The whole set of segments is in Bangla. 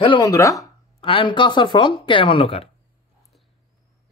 হ্যালো বন্ধুরা, I am Kasar from KM unlocker.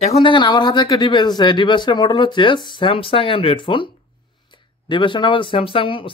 এখন দেখেন আমার হাতে একটা ডিভাইস আছে। ডিভাইসের মডেল হচ্ছে স্যামসাং অ্যান্ড্রয়েড ফোন। ডিভাইসের নাম হচ্ছে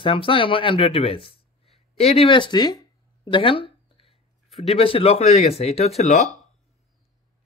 স্যামসাং এবং অ্যান্ড্রয়েড ডিভাইস। এই ডিভাইসটি দেখেন, ডিভাইসটি লক লেগে গেছে। এটা হচ্ছে লক,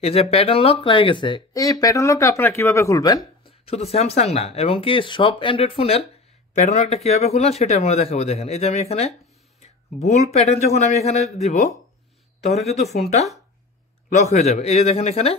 এই যে প্যাটার্ন লক লেগে গেছে। এই প্যাটার্ন লকটা আপনারা কীভাবে খুলবেন, শুধু স্যামসাং না এবং কি সব অ্যান্ড্রয়েড ফোনের প্যাটার্ন লকটা কীভাবে খুলবেন সেটা আমরা দেখাবো। দেখেন, এই যে আমি এখানে ভুল প্যাটার্ন যখন আমি এখানে দিব তখন কিন্তু ফোনটা লক হয়ে যাবে। এই যে দেখেন, এখানে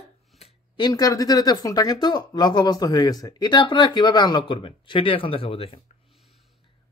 ইনকার দিতে দিতে ফোনটা কিন্তু লক অবস্থা হয়ে গেছে। এটা আপনারা কিভাবে আনলক করবেন সেটি এখন দেখাবো। দেখেন,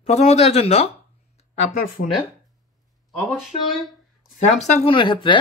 প্রথমত এর জন্য আপনার ফোনের অবশ্যই স্যামসাং ফোনের ক্ষেত্রে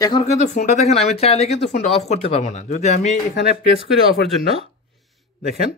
এখন কিন্তু ফোনটা দেখেন, আমি চাইলে কিন্তু ফোনটা অফ করতে পারবো না। যদি আমি এখানে প্রেস করি অফের জন্য, দেখেন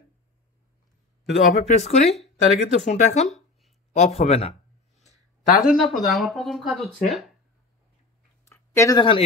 যদি অফে প্রেস করি তাহলে কিন্তু ফোনটা এখন অফ হবে না। তার জন্য আপনাদের আমার প্রথম কাজ হচ্ছে, এটা দেখেন,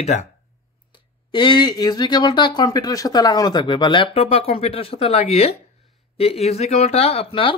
এই ইউএসবি কেবলটা কম্পিউটারের সাথে লাগানো থাকবে বা ল্যাপটপ বা কম্পিউটারের সাথে লাগিয়ে এই ইউএসবি কেবলটা আপনার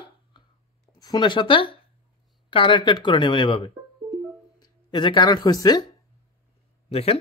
ফোনের সাথে কানেক্টেড করে নেবেন। এভাবে এই যে কানেক্ট হয়েছে, দেখেন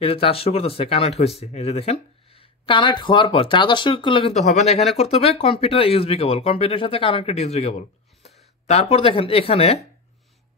এই যে চার্জ শুরু করতেছে, কানেক্ট হয়েছে। এই যে দেখেন, কানেক্ট হওয়ার পর চার্জার শুরু করলে কিন্তু হবে না, এখানে করতে হবে কম্পিউটার ইউএসবি কেবল, কম্পিউটারের সাথে কানেক্টেড ইউএসবি কেবল। তারপর দেখেন এখানে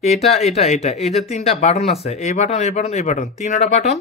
এটা এটা এটা এই যে তিনটা বাটন আছে, এই বাটন এই বাটন এই বাটন, তিনটা বাটন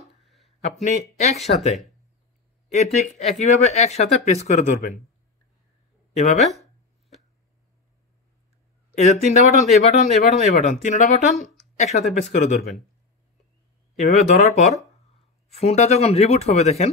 আপনি একসাথে ঠিক একইভাবে একসাথে প্রেস করে ধরবেন। এভাবে এই যে তিনটা বাটন, এই বাটন এই বাটন এই বাটন, তিনটা বাটন একসাথে প্রেস করে ধরবেন। এভাবে ধরার পর ফোনটা যখন রিবুট হবে, দেখেন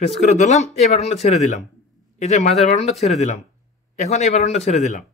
প্রেস করে ধরলাম, এই বাটনটা ছেড়ে দিলাম, এই যে মাঝের বাটনটা ছেড়ে দিলাম, এখন এই বাটনটা ছেড়ে দিলাম,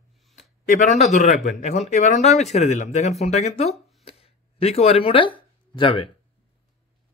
এই বাটনটা ধরে রাখবেন। এখন এই বাটনটা আমি ছেড়ে দিলাম, দেখেন ফোনটা কিন্তু রিকভারি মোডে যাবে।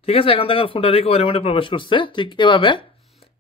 ঠিক আছে, এখন দেখেন ফোনটা রিকভারি মোডে প্রবেশ করছে। ঠিক এভাবে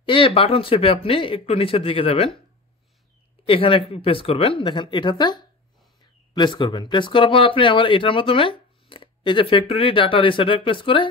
এই বাটন চেপে আপনি একটু নিচের দিকে যাবেন, এখানে প্রেস করবেন, দেখেন এটাতে প্লেস করবেন। প্রেস করার পর আপনি আবার এটার মাধ্যমে এই যে ফ্যাক্টরি ডাটা রিসেটার প্রেস করে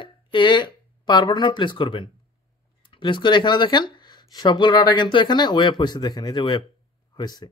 পাওয়ার বাটনে প্লেস করবেন। প্লেস করে এখানে দেখেন সবগুলো ডাটা কিন্তু এখানে ওয়েব হয়েছে। দেখেন এই যে ওয়েব হয়েছে।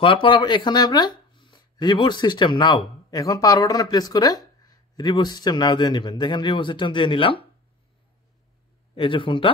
হওয়ার পর এখানে আমরা রিবুট সিস্টেম নাও, এখন পাওয়ার বাটনে প্লেস করে রিবুট সিস্টেম নাও দিয়ে নেবেন। দেখেন রিবুট সিস্টেম দিয়ে নিলাম, এই যে ফোনটা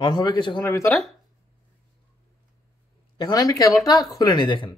অন হবে কিছুক্ষণের ভিতরে। এখন আমি কেবলটা খুলে নিই, দেখেন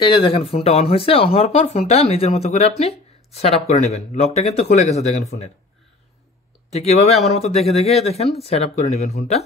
এই যে দেখেন ফোনটা অন হয়েছে। অন হওয়ার পর ফোনটা নিজের মতো করে আপনি সেট আপ করে নেবেন। লকটা কিন্তু খুলে গেছে দেখেন ফোনের। ঠিক এভাবে আমার মতো দেখে দেখে দেখেন সেট আপ করে নেবেন ফোনটা।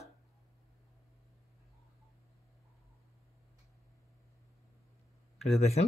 এই যে দেখেন,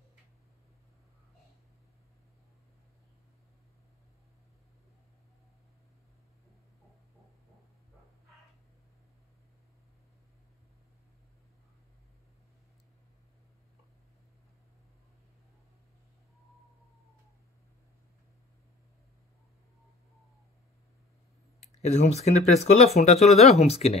এই যে হোম স্ক্রিনে প্রেস করলে ফোনটা চলে যাবে হোম স্ক্রিনে।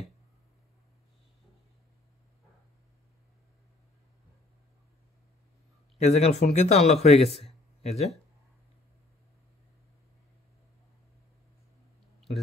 এই যে দেখেন ফোন কিন্তু আনলক হয়ে গেছে। এই যে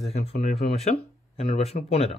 দেখেন ফোনের ইনফরমেশন, অ্যান্ড্রয়েড ভার্সন 15।